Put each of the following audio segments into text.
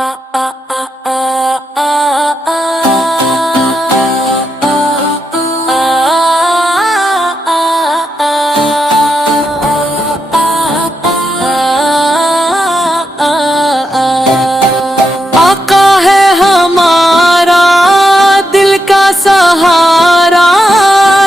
आका है हमारा दिल का सहारा,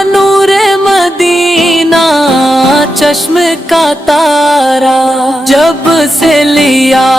नूरे मदीना चश्म का तारा। जब से लिया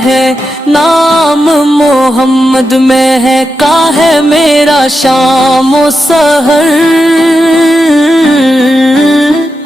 है नाम मोहम्मद में है का है मेरा शाम व सहर।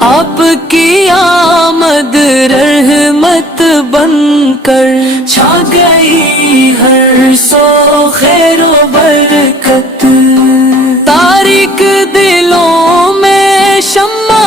आपकी आमद रहमत बनकर छा गई हर सो खैरो बरकत। तारिक दिलों में शम्मा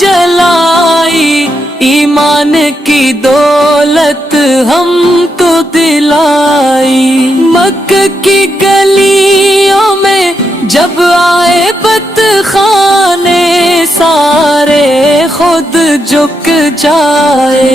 जलाई, ईमान की दौलत हम तो दिलाई। मक्का की गलियों में जब आए बतखाने, सारे खुद झुक जाए।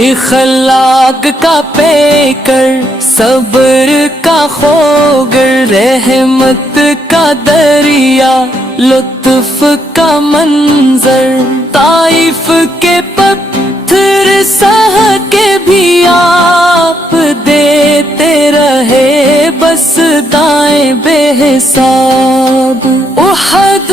इखलाक का पेकर सब्र का खोगर, रहमत का दरिया लुत्फ का मंजर। ताइफ के पत्थर सह के भी आप देते रहे बस दाएं बेहिसाब। उहद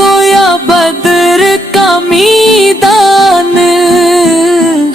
या बदर का मैदान,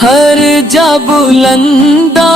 हर जा बुलंदा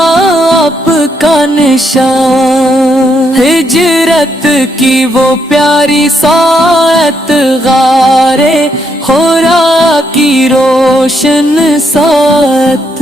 आपका निशान। हिजरत की वो प्यारी सात गारे, खोरा की रोशन सात।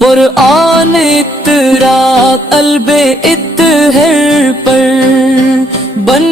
कुरान इतरा कल्बे इत्हर पर, बन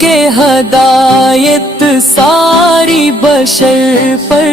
के हदायत सारी बशर पर।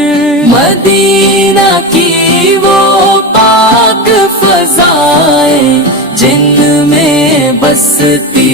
मदीना की वो पाक फज़ाएं, जिनमें बसती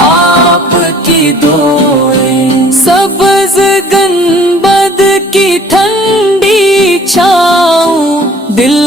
आपकी दुआएं। सब्ज़ गंबद की ठंडी छाँव, दिल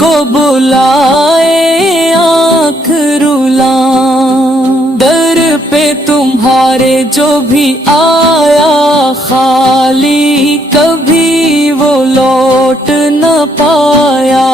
को बुलाए आँख रुलाऊं। दर पे तुम्हारे जो भी आया खाली, कभी वो लौट न पाया।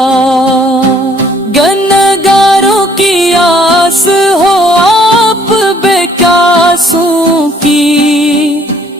गनगारों की आस हो आप बेकासों की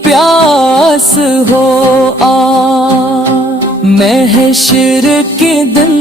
प्यास हो आ। महशर के दिन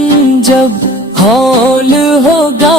जब हौल होगा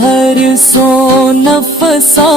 हर सो नफसा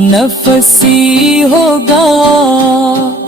नफसी होगा।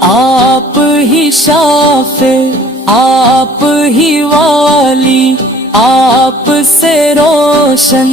आप ही शाफे आप ही वाली, आप से रोशन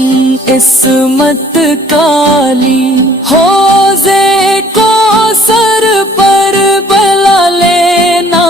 इस्मत काली। हौज़े को सर पर बला लेना,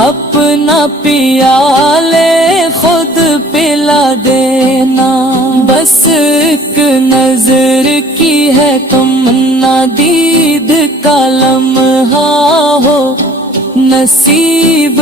अपना पियाले खुद पिला देना। बस एक नजर की है तमन्ना, दीद का लम्हा हो नसीब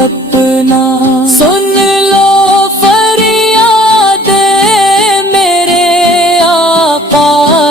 अपना। सुन लो फरियाद मेरे आका,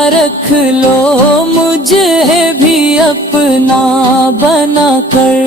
रख लो मुझे भी अपना बना कर।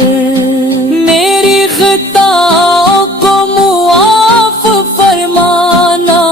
मेरी खताओं को मुआफ फरमाना,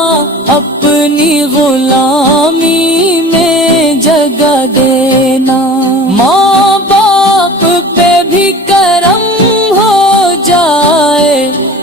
अपनी गुलामी में जगह देना। माँ बाप पे भी करम हो जाए,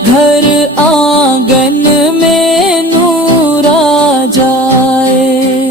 घर आंगन में नूर आ जाए।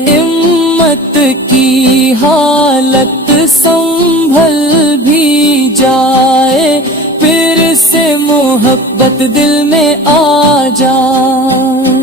हिम्मत की हालत संभल भी जाए, फिर से मोहब्बत दिल में आ जाए।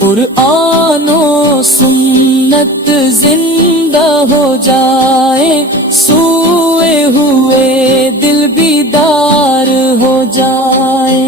कुरान ओ सुन्नत जिंदा हो जाए, सोए हुए दिल बीदार हो जाए।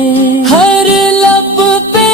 हर लब पे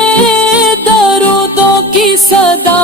दरूदों की सदा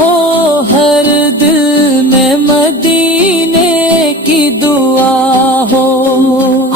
हो, हर दिल में मदीने की दुआ हो।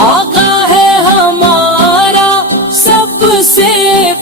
आका है हमारा सबसे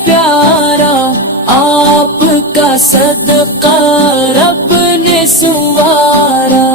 प्यारा, आपका صدقہ رب نے سنوارا،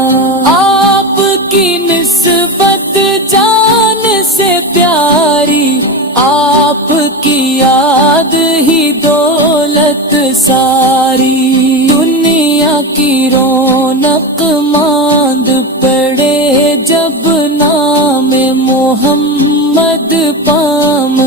آپ کی نسبت جان سے پیاری، آپ کی یاد ہی دولت ساری، دنیا کی رونق ماند پڑے جب نام محمد پام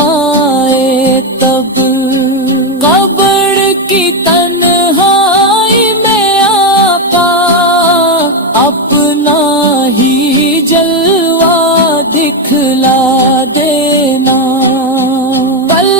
آئے تب، قبر کی تنہائی میں آقا اپنا ہی جلوہ دکھلا دینا، پل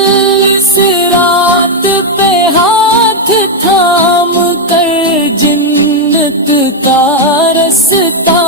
صراط پہ ہاتھ تھام کر جنت کا رستہ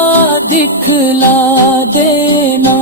دکھلا دینا،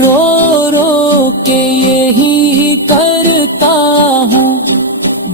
رو رو کے یہی کرتا ہوں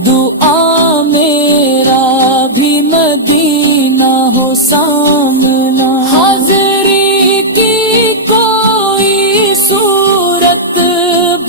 دعا میرا بھی مدینہ ہو سامنا، حاضری کی کوئی صورت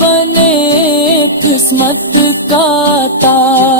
بنے قسمت کا تاج